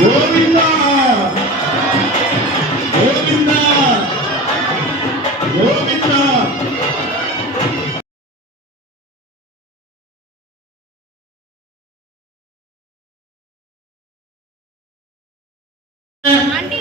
గోవింద గోవింద గోవింద.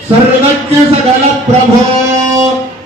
सर्वज्ञ सकल प्रभो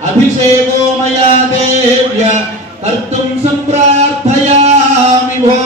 अभिषेको मया देव्य कर्तुं सम्प्रार्थयामि भो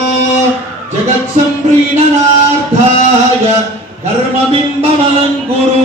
जगत्सम्प्रीणनार्थाय कर्मबिम्बमलङ्कुरु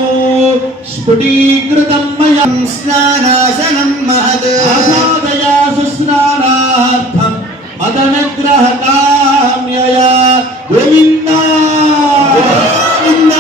स्फुटीकृतं मया स्नानासनं महत् आसादया सुस्नानार्थं मदनग्रहकाम्यया गोविन्द गोविन्द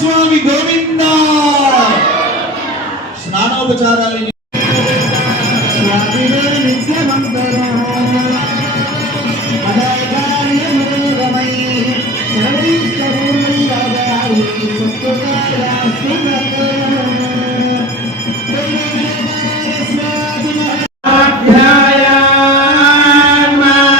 स्वामी गोविन्द. स्नानोपचाराలు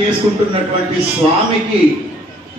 చేసుకుంటున్నటువంటి స్వామికి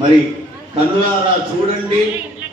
మరి కనులారా చూడండి.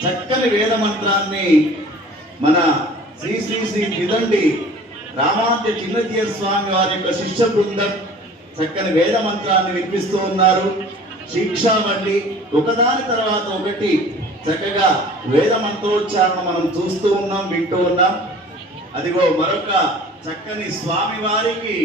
చక్కని వేద మంత్రాన్ని మన శ్రీ శ్రీ శ్రీ నిదండి రామాంజ చిన్నజీయ స్వామి వారి యొక్క శిష్య బృందం చక్కని వేద మంత్రాన్ని వినిపిస్తూ ఉన్నారు. శిక్షావళి ఒకదాని తర్వాత ఒకటి చక్కగా వేద మంత్రోచ్చారణ మనం చూస్తూ ఉన్నాం, వింటూ ఉన్నాం. అదిగో మరొక చక్కని స్వామి వారికి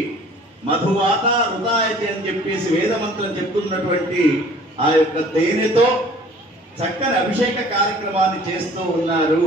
మధువాత హృదయతి అని చెప్పేసి వేదమంత్రం చెప్తున్నటువంటి ఆ యొక్క తేనెతో చక్కని అభిషేక కార్యక్రమాన్ని చేస్తూ ఉన్నారు.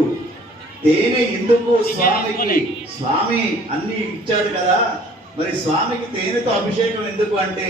తేనె ఎందుకు స్వామికి? స్వామి అన్ని ఇచ్చాడు కదా, మరి స్వామికి తేనెతో అభిషేకం ఎందుకు అంటే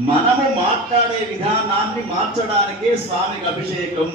మనము మాట్లాడే విధానాన్ని మార్చడానికే స్వామికి అభిషేకం.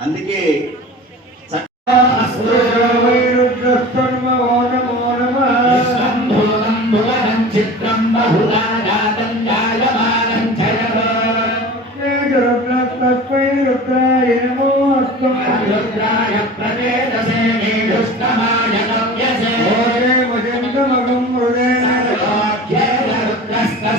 అందుకే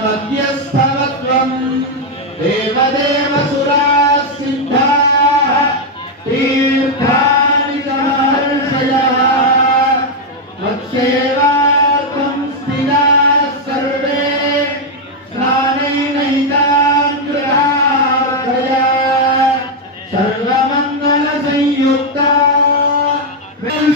మధ్యస్థవత్వం దేవదేవ